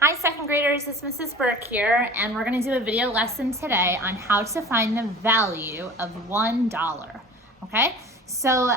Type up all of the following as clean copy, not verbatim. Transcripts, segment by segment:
Hi second graders, it's Mrs. Burke here, and we're going to do a video lesson today on how to find the value of $1. Okay, so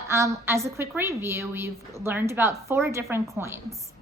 as a quick review, we've learned about 4 different coins.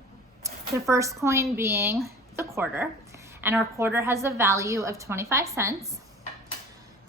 The first coin being the quarter, and our quarter has a value of 25 cents.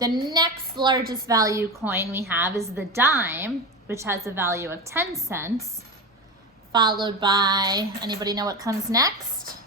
The next largest value coin we have is the dime, which has a value of 10 cents, followed by, anybody know what comes next?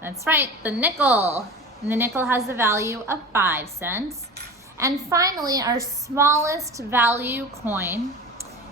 That's right, the nickel. And the nickel has a value of 5 cents. And finally, our smallest value coin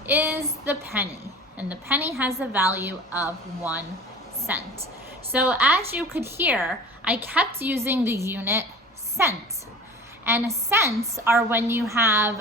is the penny. And the penny has a value of 1 cent. So as you could hear, I kept using the unit cent. And cents are when you have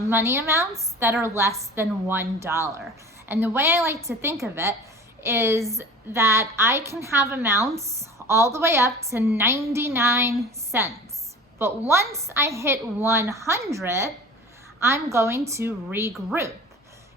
money amounts that are less than $1. And the way I like to think of it is that I can have amounts all the way up to 99 cents. But once I hit 100, I'm going to regroup.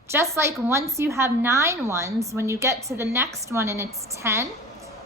Just like once you have 9 ones, when you get to the next one and it's 10,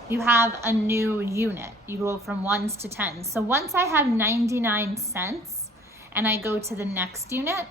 you have a new unit. You go from ones to 10s. So once I have 99 cents and I go to the next unit,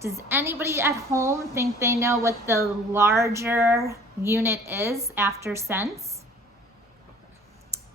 does anybody at home think they know what the larger unit is after cents?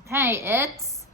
Okay, it's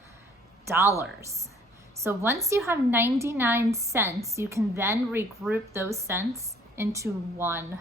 dollars. So once you have 99 cents, you can then regroup those cents into $1.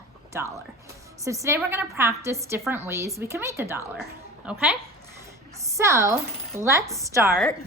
So today we're going to practice different ways we can make a dollar. Okay? So let's start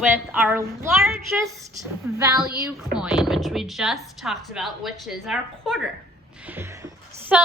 with our largest value coin, which we just talked about, which is our quarter. So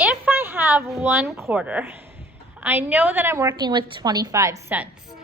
if I have 1 quarter, I know that I'm working with 25 cents.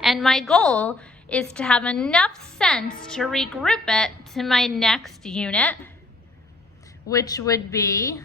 And my goal is to have enough cents to regroup it to my next unit, which would be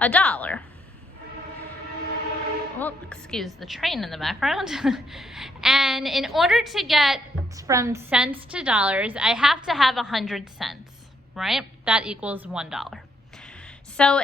$1. Well, excuse the train in the background. And in order to get from cents to dollars, I have to have 100 cents, right? That equals $1. So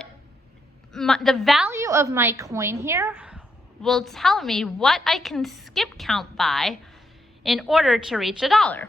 the value of my coin here will tell me what I can skip count by in order to reach $1.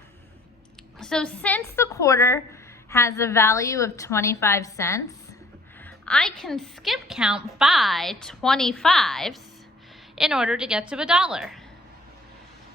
So since the quarter has a value of 25 cents, I can skip count by 25s in order to get to $1.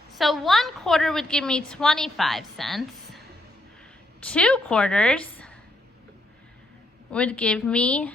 So 1 quarter would give me 25 cents. 2 quarters would give me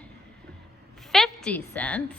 50 cents.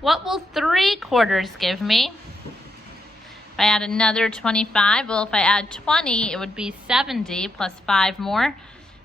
What will 3 quarters give me? If I add another 25, well, if I add 20, it would be 70 plus 5 more,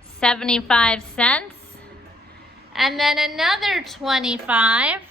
75 cents. And then another 25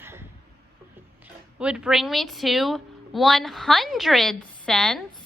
would bring me to 100 cents,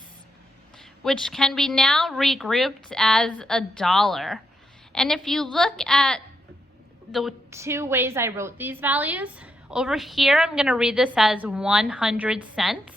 which can be now regrouped as $1. And if you look at the 2 ways I wrote these values, over here I'm going to read this as 100 cents.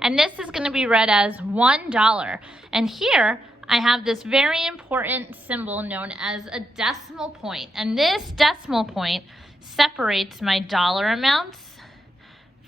And this is going to be read as $1. And here I have this very important symbol known as a decimal point. And this decimal point separates my dollar amounts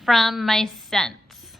from my cents.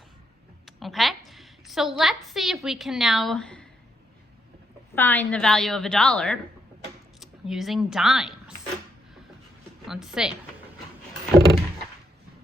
Okay? So let's see if we can now find the value of $1 using dimes. Let's see.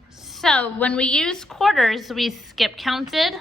So when we use quarters, we skip counted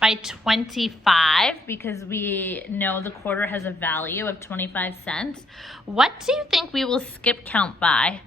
by 25 because we know the quarter has a value of 25 cents. What do you think we will skip count by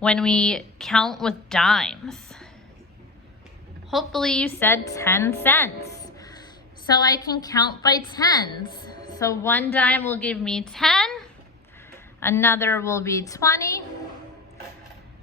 when we count with dimes? Hopefully you said 10 cents. So I can count by 10s. So 1 dime will give me 10. Another will be 20.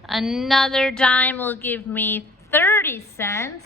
Another dime will give me 30 cents.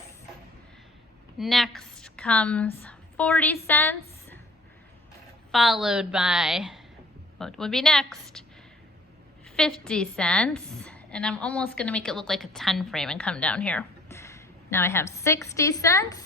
Next comes 40 cents, followed by, what would be next? 50 cents. And I'm almost going to make it look like a 10 frame and come down here. Now I have 60 cents,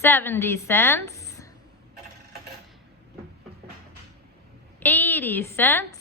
70 cents, 80 cents,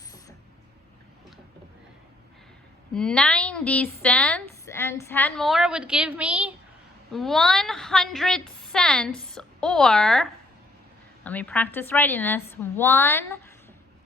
90 cents, and 10 more would give me 100 cents, or, let me practice writing this, 1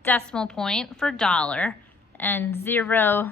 decimal point for dollar and 0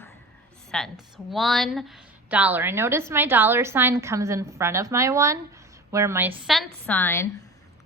cents. $1. And notice my dollar sign comes in front of my 1, where my cent sign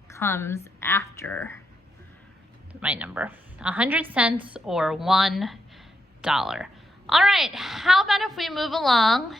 comes after my number. 100 cents or $1. All right, how about if we move along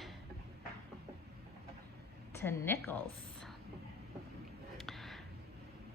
to nickels?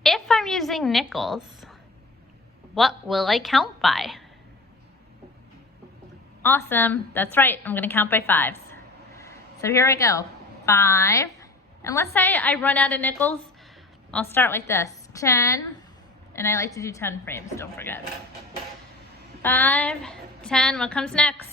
If I'm using nickels, what will I count by? Awesome, that's right, I'm gonna count by 5s. So here I go, 5, and let's say I run out of nickels, I'll start like this, 10, and I like to do 10 frames, don't forget. 5, 10, what comes next?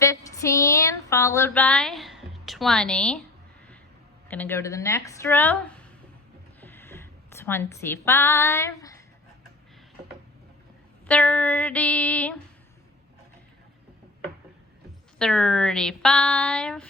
15, followed by 20. Gonna go to the next row. 25, 30, 35,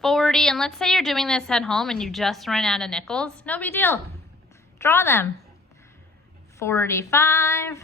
40, and let's say you're doing this at home and you just run out of nickels, no big deal. Draw them. 45,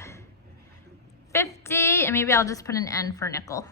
50, and maybe I'll just put an N for nickel.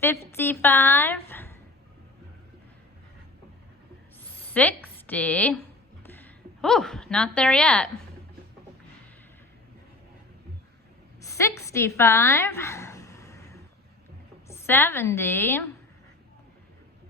55, 60, whew, not there yet. 65, 70,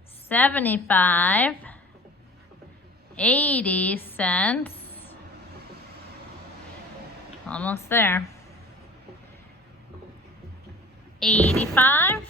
75, 80 cents. Almost there. 85,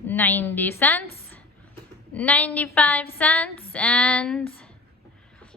90 cents, 95 cents, and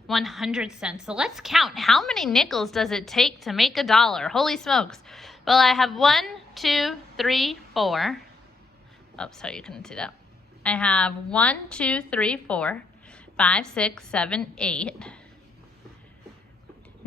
100 cents. So let's count. How many nickels does it take to make $1? Holy smokes. Well, I have 1, 2, 3, 4. Oh, sorry, you couldn't see that. I have 1, 2, 3, 4, 5, 6, 7, 8.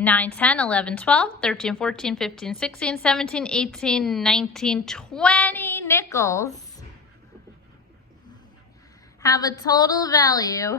9, 10, 11, 12, 13, 14, 15, 16, 17, 18, 19, 20 nickels have a total value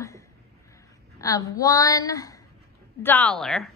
of $1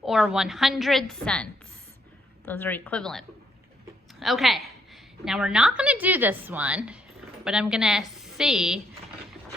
or 100 cents. Those are equivalent. Okay, now we're not going to do this one, but I'm going to see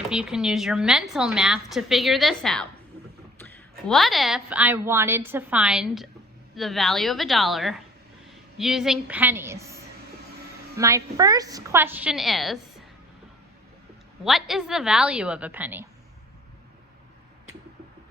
if you can use your mental math to figure this out. What if I wanted to find the value of $1 using pennies? My first question is, what is the value of a penny?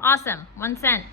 Awesome, 1 cent.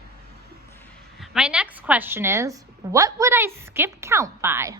My next question is, what would I skip count by?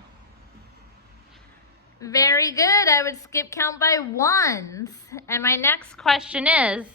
Very good, I would skip count by 1s. And my next question is,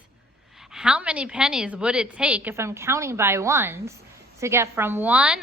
how many pennies would it take if I'm counting by 1s to get from 1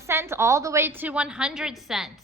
cent all the way to 100 cents?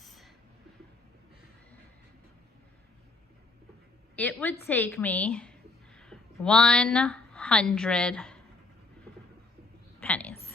It would take me 100 pennies.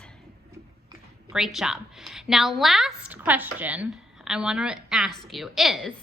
Great job. Now, last question I want to ask you is,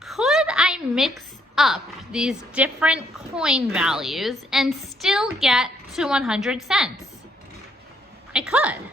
could I mix up these different coin values and still get to 100 cents? I could.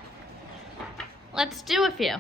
Let's do a few.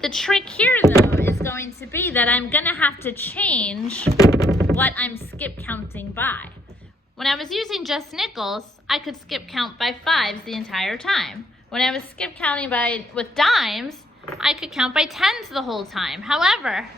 The trick here, though, is going to be that I'm going to have to change what I'm skip counting by. When I was using just nickels, I could skip count by 5s the entire time. When I was skip counting with dimes, I could count by 10s the whole time. However,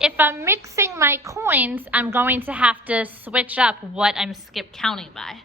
if I'm mixing my coins, I'm going to have to switch up what I'm skip counting by.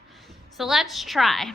So let's try.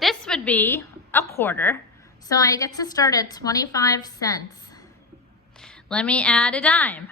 This would be a quarter, so I get to start at 25 cents. Let me add a dime.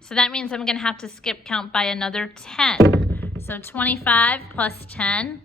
So that means I'm going to have to skip count by another 10. So 25 plus 10,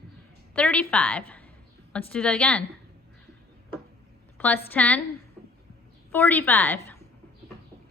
35. Let's do that again. Plus 10, 45.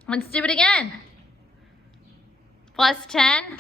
Let's do it again. Plus 10,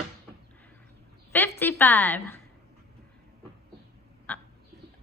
55.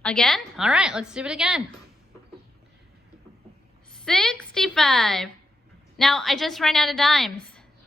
Again? All right, let's do it again. 65. Now, I just ran out of dimes.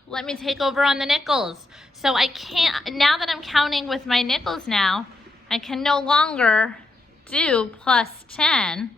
Let me take over on the nickels. So I can't, now that I'm counting with my nickels now, I can no longer do plus 10,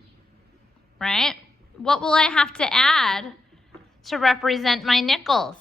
right? What will I have to add to represent my nickels?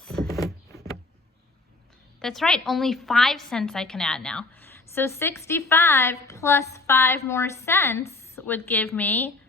That's right, only 5 cents I can add now. So 65 plus 5 more cents would give me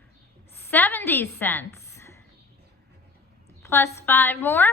70 cents. Plus 5 more,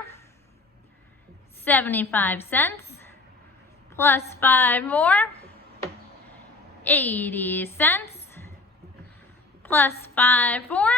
75 cents. Plus 5 more, 80 cents. Plus 5 more,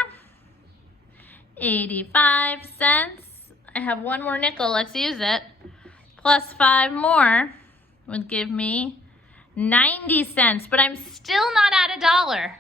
85 cents. I have one more nickel, let's use it. Plus 5 more would give me 90 cents, but I'm still not at $1.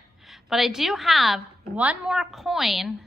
But I do have one more coin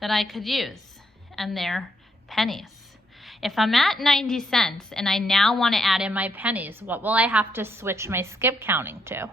that I could use, and they're pennies. If I'm at 90 cents and I now want to add in my pennies, what will I have to switch my skip counting to?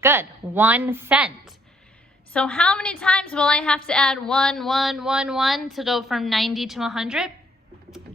Good, 1 cent. So how many times will I have to add 1, 1, 1, 1 to go from 90 to 100?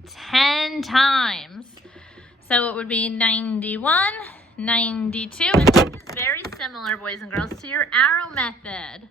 10 times. So it would be 91, 92, and this is very similar, boys and girls, to your arrow method.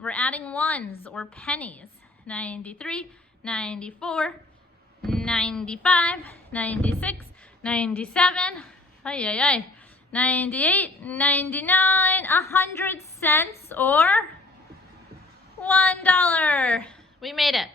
We're adding ones or pennies. 93, 94, 95, 96, 97, 98, 99, 100 cents, or $1. We made it.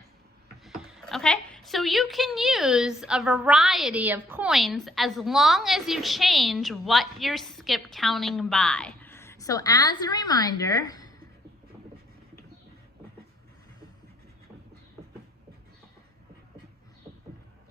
Okay, so you can use a variety of coins as long as you change what you're skip counting by. So as a reminder,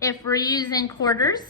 if we're using quarters,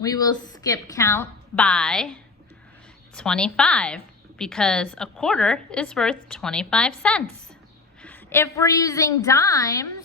we will skip count by 25 because a quarter is worth 25 cents. If we're using dimes,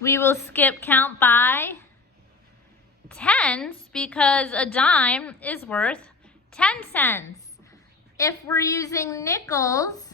we will skip count by tens because a dime is worth 10 cents. If we're using nickels,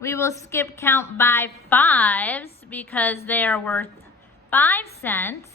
we will skip count by fives because they are worth 5 cents.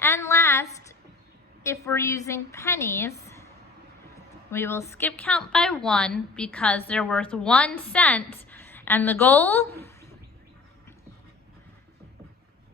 And last, if we're using pennies, we will skip count by 1 because they're worth 1 cent. And the goal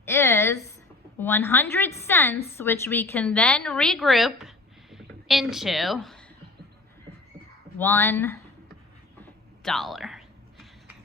is 100 cents, which we can then regroup into $1.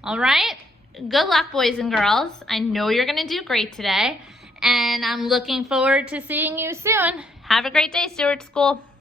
All right, good luck, boys and girls. I know you're gonna do great today, and I'm looking forward to seeing you soon. Have a great day, Stewart School.